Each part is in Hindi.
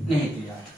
नहीं दिया है।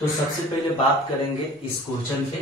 तो सबसे पहले बात करेंगे इस क्वेश्चन पे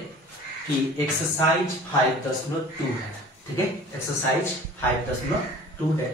कि एक्सरसाइज 5.2 है, ठीक है, एक्सरसाइज 5.2 है।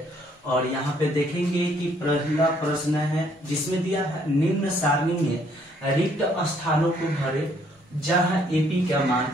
और यहाँ पे देखेंगे कि पहला प्रश्न है जिसमें दिया है निम्न सारणी में रिक्त स्थानों को भरे जहां एपी का मान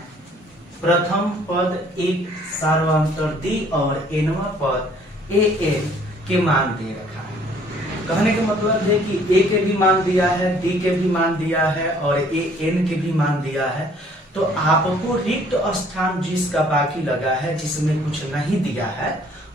प्रथम पद एक सार्वंतर डी और एनवा पद ए एन के मान दे रखा है। कहने का मतलब है कि ए के भी मान दिया है, डी के भी मान दिया है और ए एन के भी मान दिया है। तो आपको रिक्त स्थान जिसका बाकी लगा है, जिसमें कुछ नहीं दिया है,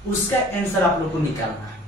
उसका आंसर आप लोग को निकालना है।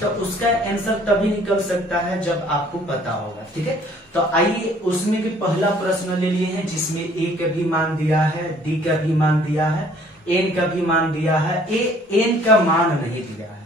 तो उसका आंसर तभी निकल सकता है जब आपको पता होगा, ठीक है। तो आइए उसमें के पहला प्रश्न ले लिए हैं जिसमें ए का भी मान दिया है, डी का भी मान दिया है, एन का भी मान दिया है, ए एन का मान नहीं दिया है।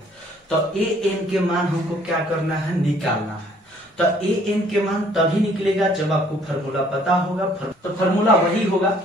तो ए एन के मान हमको क्या करना है, निकालना है। तो ए एन के मान तभी निकलेगा जब आपको फॉर्मूला पता होगा। तो फॉर्मूला वही होगा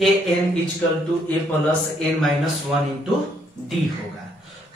A N equal to A plus N minus 1 into D होगा।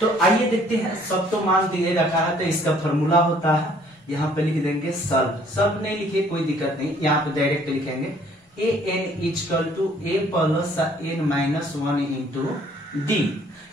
तो आइए देखते हैं, सब तो मान दिए रखा है तो इसका फॉर्मूला होता है, यहाँ पे लिख देंगे सल्व नहीं लिखे कोई दिक्कत नहीं, यहाँ पे डायरेक्ट लिखेंगे A N equal to A plus N minus 1 into D.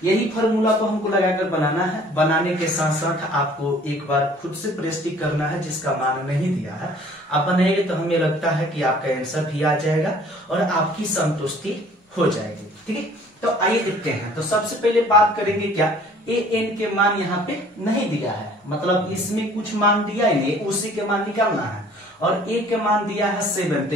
यही फॉर्मूला को हमको लगाकर बनाना है। बनाने के साथ साथ आपको एक बार खुद से प्रैक्टिस करना है जिसका मान नहीं दिया है। आप बनाएंगे तो हमें लगता है कि आपका आंसर भी आ जाएगा और आपकी संतुष्टि हो जाएगी, ठीक है। तो आइए देखते हैं। तो सबसे पहले बात करेंगे क्या, ए एन के मान यहाँ पे नहीं दिया है, मतलब इसमें कुछ मान दिया ही नहीं, उसी के मान निकालना है। और ए के मान दिया है 7, तो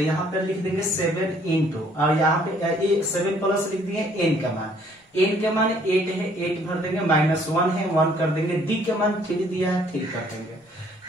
यहाँ पे लिख देंगे 7 इंटू, और यहाँ पे 7 प्लस लिख दिए एन का मान। एन के मान 8 है, 8 भर देंगे, माइनस 1 है, 1 कर देंगे। डी के मान 3 दिया है, 3 कर देंगे।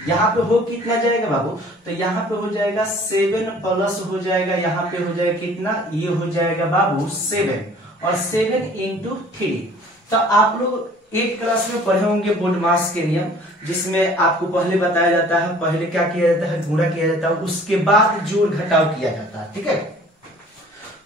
यहाँ पे हो कितना जाएगा बाबू, तो यहाँ पे हो जाएगा 7 प्लस हो जाएगा, यहाँ पे हो जाएगा कितना, ये हो जाएगा बाबू 7 और 7 इंटू 3। तो आप लोग 8 क्लास में पढ़े होंगे बोर्ड मास के नियम, जिसमें आपको पहले बताया जाता है, पहले क्या किया जाता है, गुणा किया जाता है, उसके बाद जोड़ घटाव किया जाता है, ठीक है।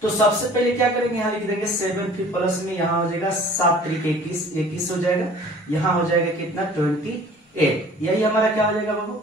तो सबसे पहले क्या करेंगे, यहाँ लिख देंगे 7, फिर प्लस में यहाँ हो जाएगा 7 3 21, 21 हो जाएगा, यहाँ हो जाएगा कितना 28। यही हमारा क्या हो जाएगा बाबू,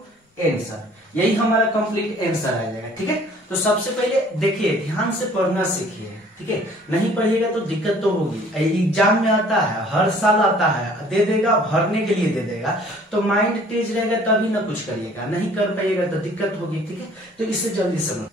आंसर। यही हमारा कंप्लीट आंसर आ जाएगा, ठीक है। तो सबसे पहले देखिए, ध्यान से पढ़ना सीखिए, ठीक है। नहीं पढ़िएगा तो दिक्कत तो होगी। एग्जाम में आता है, हर साल आता है, दे देगा, भरने के लिए दे देगा, तो माइंड तेज रहेगा तभी ना कुछ करिएगा, नहीं कर पाइएगा तो दिक्कत होगी, ठीक है। तो इससे जल्दी समझ।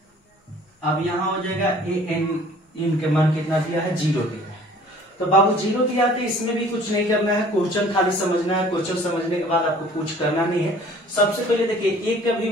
अब यहाँ हो जाएगा ए एन, इनके मान कितना दिया है, 0 दिया है। तो बाबू 0 दिया तो इसमें भी कुछ नहीं करना है, क्वेश्चन खाली समझना है। क्वेश्चन समझने के बाद आपको कुछ करना नहीं है। सबसे पहले देखिए, एक का भी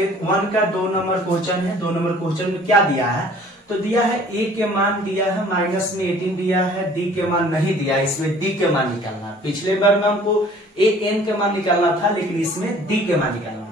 1 का 2 नंबर क्वेश्चन है। 2 नंबर क्वेश्चन में क्या दिया है, तो दिया है ए के मान दिया है माइनस में 18 दिया है, डी के मान नहीं दिया, इसमें डी के मान निकालना। पिछले बार में हमको ए एन के मान निकालना था, लेकिन इसमें डी के मान निकालना।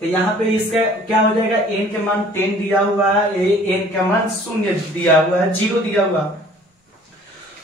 तो यहाँ पे इसका क्या हो जाएगा, एन के मान 10 दिया हुआ है, एन का मान 0 दिया हुआ है, 0 दिया हुआ।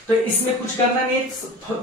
तो इसमें कुछ करना नहीं,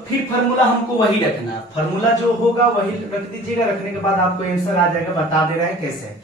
फिर फॉर्मूला हमको वही रखना। फॉर्मूला जो होगा वही रख दीजिएगा। रखने के बाद आपको आंसर आ जाएगा। बता दे रहा है कैसे।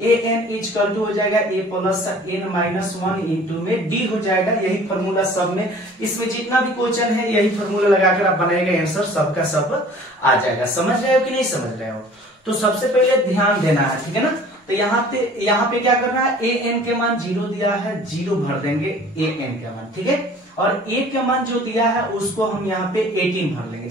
ए एन इक्वल टू हो जाएगा ए प्लस एन माइनस 1 इंटू में डी हो जाएगा। यही फॉर्मूला सब में, इसमें जितना भी क्वेश्चन है यही फॉर्मूला लगाकर आप बनाएगा, आंसर सबका सब आ जाएगा। समझ रहे हो कि नहीं समझ रहे हो। तो सबसे पहले ध्यान देना है, ठीक है ना। तो यहाँ पे क्या करना है, ए एन के मान 0 दिया है, 0 भर देंगे ए एन का मान, ठीक है। और ए का मान जो दिया है उसको हम यहाँ पे 18 भर लेंगे,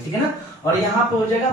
ठीक है ना। और यहाँ पे हो जाएगा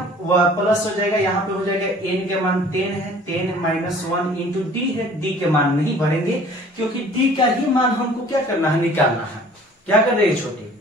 प्लस हो जाएगा, यहाँ पे हो जाएगा एन के मान 10 है, 10 माइनस 1 इंटू डी है। डी के मान नहीं भरेंगे क्योंकि डी का ही मान हमको क्या करना है, निकालना है। क्या कर रहे हैं छोटे,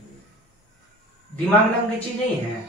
दिमाग नाम की चीज नहीं है,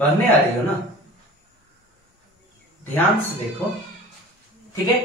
पढ़ने आ रही हो ना, ध्यान से देखो, ठीक है।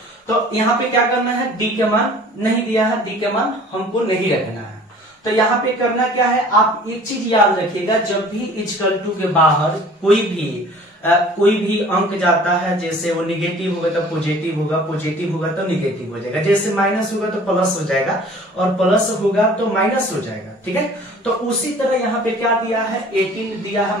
तो यहाँ पे क्या करना है, डी के मान नहीं दिया है, डी के मान हमको नहीं रखना है। तो यहाँ पे करना क्या है, आप एक चीज याद रखिएगा, जब भी इक्वल टू के बाहर कोई भी अंक जाता है, जैसे वो निगेटिव होगा तो पॉजिटिव होगा, पॉजिटिव होगा तो निगेटिव हो जाएगा, जैसे माइनस होगा तो प्लस हो जाएगा और प्लस होगा तो माइनस हो जाएगा, ठीक है। तो उसी तरह यहाँ पे क्या दिया है, 18 दिया है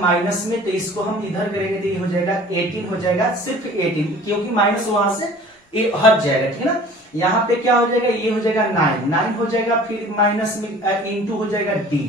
माइनस में, तो इसको हम इधर करेंगे तो ये हो जाएगा 18 हो जाएगा, सिर्फ 18, क्योंकि माइनस वहां से ये हट जाएगा, ठीक है ना। यहाँ पे क्या हो जाएगा, ये हो जाएगा 9 हो जाएगा, फिर माइनस में इंटू हो जाएगा डी,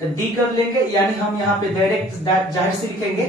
तो डी कर लेंगे, यानी हम यहाँ पे डायरेक्ट जाहिर से लिखेंगे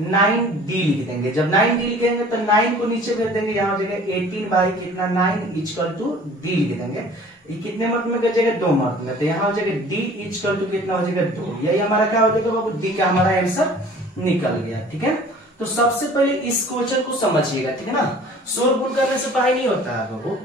9d लिख देंगे। जब 9d लिखेंगे तो 9 को नीचे भेज देंगे, यहाँ हो जाएगा 18 बाई कितना 9 इक्वल टू d लिख देंगे। ये कितने मत में गजेगा 2 मत में, तो यहाँ हो जाएगा d इक्वल टू कितना हो जाएगा 2। यही हमारा क्या हो जाएगा बाबू, d का हमारा आंसर निकल गया। ठीक है, तो सबसे पहले इस क्वेश्चन को समझिएगा। ठीक है ना, शोरगुल करने से पढ़ाई नहीं होता है बाबू,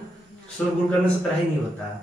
शोरगुल करने से पढ़ाई नहीं होता है,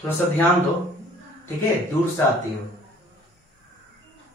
थोड़ा सा ध्यान दो। ठीक है, दूर से आती हो,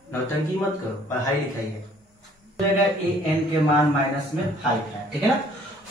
नौटंकी मत करो, पढ़ाई लिखाई है। ए एन के मान माइनस में 5 है। ठीक है ना,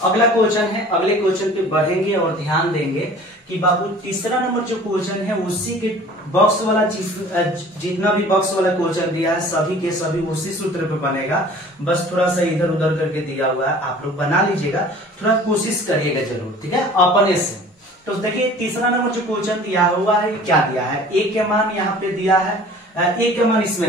अगला क्वेश्चन है, अगले क्वेश्चन पे बढ़ेंगे और ध्यान देंगे कि बाबू तीसरा नंबर जो क्वेश्चन है उसी के बॉक्स वाला जितना भी बॉक्स वाला क्वेश्चन दिया है सभी के सभी उसी सूत्र पे बनेगा, बस थोड़ा सा इधर उधर करके दिया हुआ है, आप लोग बना लीजिएगा, थोड़ा कोशिश करिएगा जरूर। ठीक है, अपने से। तो देखिए तीसरा नंबर जो क्वेश्चन दिया हुआ है क्या दिया है, ए के मान यहाँ पे दिया है, ए के मान इसमें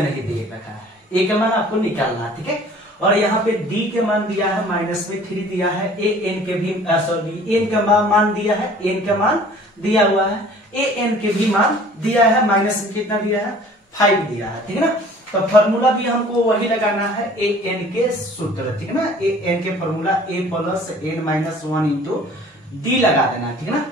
नहीं दिए रखा है, ए के मान आपको निकालना है। ठीक है, और यहाँ पे डी के मान दिया है माइनस में 3 दिया है, ए एन के भी सॉरी एन का मान दिया है, एन का मान दिया हुआ है, ए एन के भी मान दिया है, माइनस में कितना दिया है 5 दिया है। ठीक है ना, तो फॉर्मूला भी हमको वही लगाना है ए एन के सूत्र। ठीक है ना, ए एन के formula A plus N minus 1 into D लगा देना। ठीक है ना,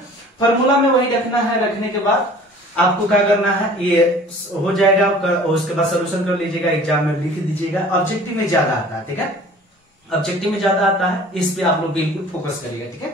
फॉर्मूला में वही रखना है, रखने के बाद आपको क्या करना है, ये हो जाएगा और उसके बाद सोल्यूशन कर लीजिएगा, एग्जाम में लिख दीजिएगा। ऑब्जेक्टिव में ज्यादा आता है। ठीक है, ऑब्जेक्टिव में ज्यादा आता है, इस पे आप लोग बिल्कुल फोकस करिएगा। ठीक है,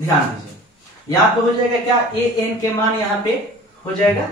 ध्यान दीजिए। यहाँ पे हो जाएगा क्या, ए एन के मान यहाँ पे हो जाएगा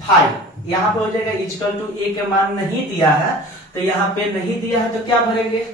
5, यहाँ पे हो जाएगा इक्वल टू ए के मान नहीं दिया है, तो यहाँ पे नहीं दिया है तो क्या भरेंगे,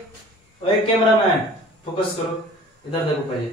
कैमरा मैन फोकस करो, इधर देखो पहले।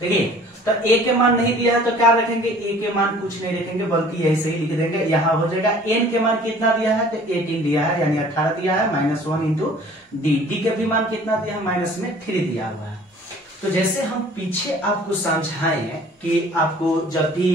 देखिए तो ए के मान नहीं दिया है तो क्या रखेंगे, ए के मान कुछ नहीं रखेंगे बल्कि यही से ही लिख देंगे। यहाँ हो जाएगा एन के मान कितना दिया है, तो 18 दिया है यानी 18 दिया है, माइनस 1 इंटू डी, डी के भी मान कितना दिया है, माइनस में 3 दिया हुआ है। तो जैसे हम पीछे आपको समझाएं कि आपको जब भी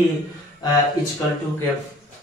इक्वल टू के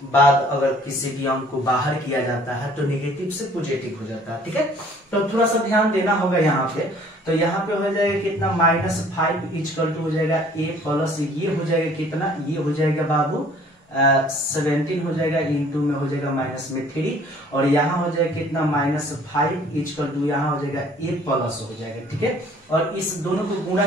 बाद अगर किसी भी अंक को बाहर किया जाता है तो नेगेटिव से पॉजिटिव हो जाता है। ठीक है, तो थोड़ा सा ध्यान देना होगा यहाँ पे। तो यहाँ पे हो जाएगा कितना, -5 इक्वल टू हो जाएगा ए प्लस ये हो जाएगा कितना, ये हो जाएगा बाबू 17 हो जाएगा, इंटू में हो जाएगा माइनस में 3, और यहाँ हो जाएगा कितना -5 इक्वल टू यहाँ हो जाएगा ए प्लस हो जाएगा। ठीक है, और इस दोनों को गुणा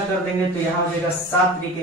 कर देंगे तो यहाँ हो जाएगा 7 3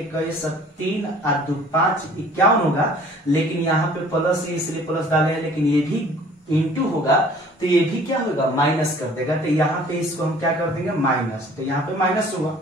3 और 2 5 51 होगा, लेकिन यहाँ पे प्लस इसलिए प्लस डाले हैं, लेकिन ये भी इंटू होगा तो ये भी क्या होगा, माइनस कर देगा। तो यहाँ पे इसको हम क्या कर देंगे, माइनस, तो यहाँ पे माइनस होगा।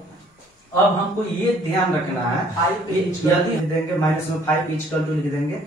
अब हमको ये ध्यान रखना है, 5 यदि देंगे माइनस में 5 इक्वल टू लिख देंगे,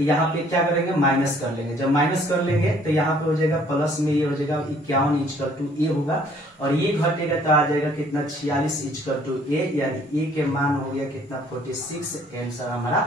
यहाँ पे क्या करेंगे, माइनस कर लेंगे। जब माइनस कर लेंगे तो यहाँ पे हो जाएगा प्लस में ये हो जाएगा 51 इक्वल टू ए होगा, और ये घटेगा तो आ जाएगा कितना 46 इक्वल टू ए, यानी ए के मान हो गया कितना 46, आंसर हमारा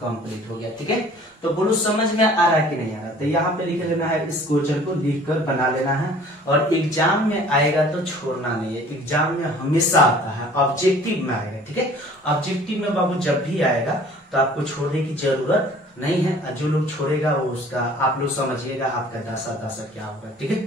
कंप्लीट हो गया। ठीक है, तो बोलो समझ में आ रहा है कि नहीं आ रहा, तो यहाँ पे लिख लेना है, इस क्वेश्चन को लिख कर बना लेना है, और एग्जाम में आएगा तो छोड़ना नहीं है, एग्जाम में हमेशा आता है, ऑब्जेक्टिव में आएगा। ठीक है, ऑब्जेक्टिव में बाबू जब भी आएगा तो आपको छोड़ने की जरूरत नहीं है, जो लोग छोड़ेगा वो उसका आप लोग समझिएगा आपका दशा क्या होगा। ठीक है,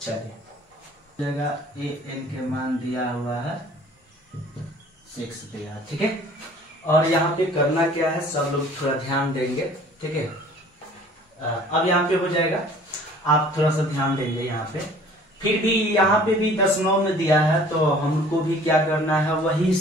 चलिए जगह ए एन के मान दिया हुआ है 6 दिया। ठीक है, और यहाँ पे करना क्या है, सब लोग थोड़ा ध्यान देंगे। ठीक है, अब यहाँ पे हो जाएगा, आप थोड़ा सा ध्यान देंगे यहाँ पे। फिर भी यहाँ पे भी 10-9 में दिया है तो हमको भी क्या करना है, वही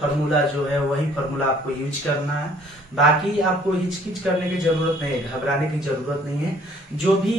फॉर्मूला जो है वही फॉर्मूला आपको यूज करना है। बाकी आपको हिचकिच करने की जरूरत नहीं है, घबराने की जरूरत नहीं है। जो भी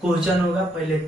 क्वेश्चन होगा पहले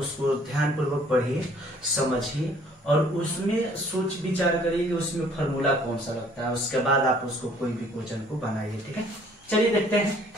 उसको ध्यान पूर्वक पढ़िए, समझिए, और उसमें सोच विचार करिए कि उसमें फॉर्मूला कौन सा लगता है, उसके बाद आप उसको कोई भी क्वेश्चन को बनाइए। ठीक है, चलिए देखते हैं।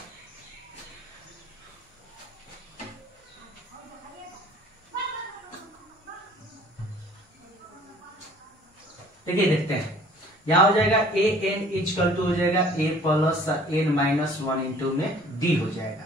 देखिए देखते हैं, यहाँ हो जाएगा ए एन इक्वल टू हो जाएगा ए प्लस एन माइनस 1 इंटू में डी हो जाएगा,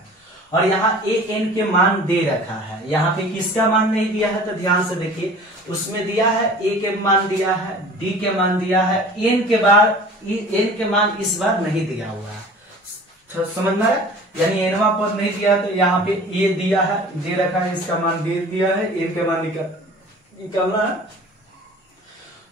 और यहाँ ए एन के मान दे रखा है, यहाँ पे किसका मान नहीं दिया है तो ध्यान से देखिए, उसमें दिया है ए के मान दिया है, डी के मान दिया है, एन के मान इस बार नहीं दिया हुआ है, समझ में आया, यानी एनवा पद नहीं दिया, तो यहाँ पे ए दिया है, दे रखा है, इसका मान दे दिया है, एन के मान निकालना है।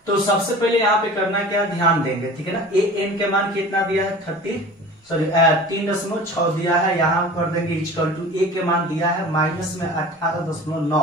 तो सबसे पहले यहाँ पे करना क्या, ध्यान देंगे। ठीक है ना, ए एन के मान कितना दिया है 36 सॉरी 3.6 दिया है, यहाँ कर देंगे इक्वल टू ए के मान दिया है माइनस में 18.9,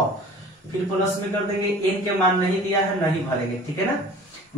फिर प्लस में कर देंगे एन के मान नहीं दिया है, नहीं भरेंगे, ठीक है ना।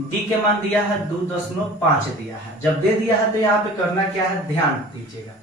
डी के मान दिया है 2.5 दिया है। जब दे दिया है तो यहाँ पे करना क्या है, ध्यान दीजिएगा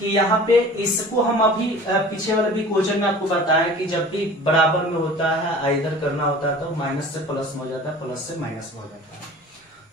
कि यहाँ पे इसको हम अभी पीछे वाले भी क्वेश्चन में आपको बताया कि जब भी बराबर में होता है इधर करना होता है तो माइनस से प्लस में हो जाता है, प्लस से माइनस में हो जाता है।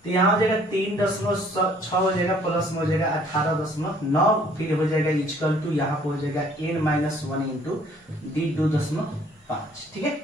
तो यहाँ हो जाएगा 3.6 हो जाएगा, प्लस में हो जाएगा 18.9, फिर हो जाएगा इक्वल टू यहाँ पे हो जाएगा n-1 इंटू डी 2.5, ठीक है।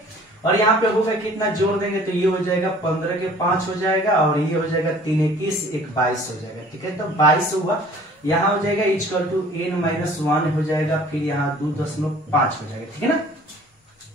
और यहाँ पे होगा कितना, जोड़ देंगे तो ये हो जाएगा 15 के 5 हो जाएगा, और ये हो जाएगा 3 21 1 22 हो जाएगा, ठीक है। तो 22 हुआ, यहाँ हो जाएगा इक्वल टू n-1 हो जाएगा, फिर यहाँ 2.5 हो जाएगा, ठीक है ना।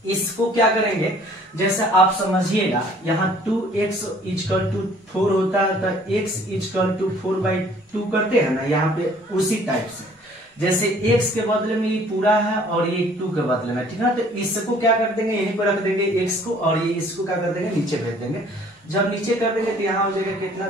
इसको क्या करेंगे, जैसे आप समझिएगा यहाँ 2x इक्वल टू 4 होता है तो x इक्वल टू 4/2 करते हैं ना, यहाँ पे उसी टाइप से जैसे x के बदले में ये पूरा है और ये 2 के बदले में, ठीक है ना। तो इसको क्या कर देंगे, यहीं पर रख देंगे x को, और ये इसको क्या कर देंगे, नीचे भेज देंगे। जब नीचे कर देंगे तो यहाँ हो जाएगा कितना,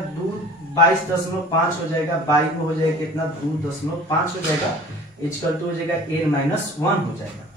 22.5 हो जाएगा, 22 में हो जाएगा कितना 2.5 हो जाएगा, इक्वल टू हो जाएगा n-1 हो जाएगा।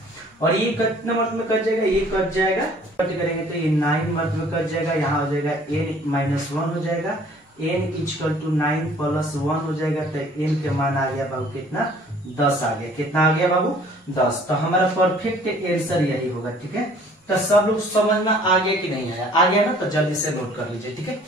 और ये कितना मर्द में कट जाएगा, ये कट जाएगा, कट करेंगे तो ये 9 मर्द में कट जाएगा, यहाँ हो जाएगा n-1 हो जाएगा, n इक्वल टू 9 प्लस 1 हो जाएगा, तो n के मान आ गया बाबू कितना, 10 आ गया। कितना आ गया बाबू, 10। तो हमारा परफेक्ट आंसर यही होगा, ठीक है। तो सब लोग समझ में आ गया कि नहीं आया, आ गया ना, तो जल्दी से नोट कर लीजिए, ठीक है।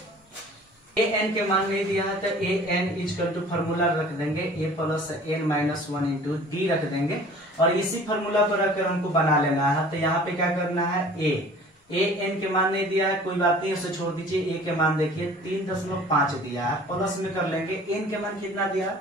ए एन के मान नहीं दिया है तो ए एन इक्वल टू फॉर्मूला रख देंगे, ए प्लस n-1 इंटू डी रख देंगे, और इसी फॉर्मूला पर रखकर हमको बना लेना है। तो यहाँ पे क्या करना है, ए एन के मान नहीं दिया है, कोई बात नहीं, उसे छोड़ दीजिए। ए के मान देखिए 3.5 दिया है, प्लस में कर लेंगे, एन के मान कितना दिया,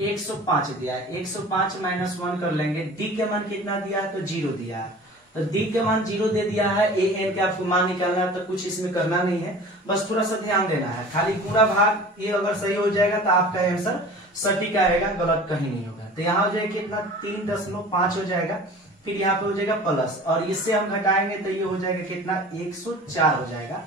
105 दिया है, 105 माइनस 1 कर लेंगे। डी के मान कितना दिया है, तो 0 दिया है, तो डी के मान 0 दे दिया है। ए एन के आपको मान निकालना है, तो कुछ इसमें करना नहीं है, बस थोड़ा सा ध्यान देना है, खाली पूरा भाग ये अगर सही हो जाएगा तो आपका आंसर सटीक आएगा, गलत कहीं नहीं होगा। तो यहाँ हो जाएगा कितना, 3.5 हो जाएगा, फिर यहाँ पे हो जाएगा प्लस, और इससे हम घटाएंगे तो ये हो जाएगा कितना, 104 हो जाएगा,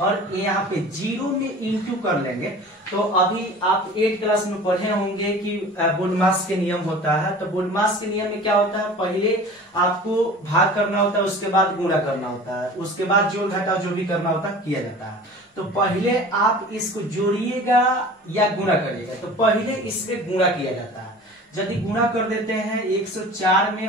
और यहाँ पे 0 में इंटू कर लेंगे। तो अभी आप 8 क्लास में पढ़े होंगे कि बोडमास के नियम होता है। तो बोडमास के नियम में क्या होता है, पहले आपको भाग करना होता है, उसके बाद गुणा करना होता है, उसके बाद जोड़ घटाव जो भी करना होता है किया जाता है। तो पहले आप इसको जोड़िएगा या गुणा करिएगा, तो पहले इससे गुणा किया जाता है। यदि गुणा कर देते हैं 104 में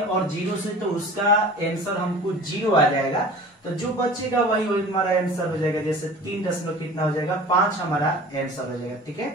और 0 से, तो उसका आंसर हमको 0 आ जाएगा, तो जो बचेगा वही हमारा आंसर हो जाएगा। जैसे 3 कितना हो जाएगा, 5 हमारा आंसर हो जाएगा, ठीक है।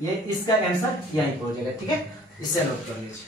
ये इसका आंसर यहीं पे हो जाएगा, ठीक है। इसे नोट कर लीजिए।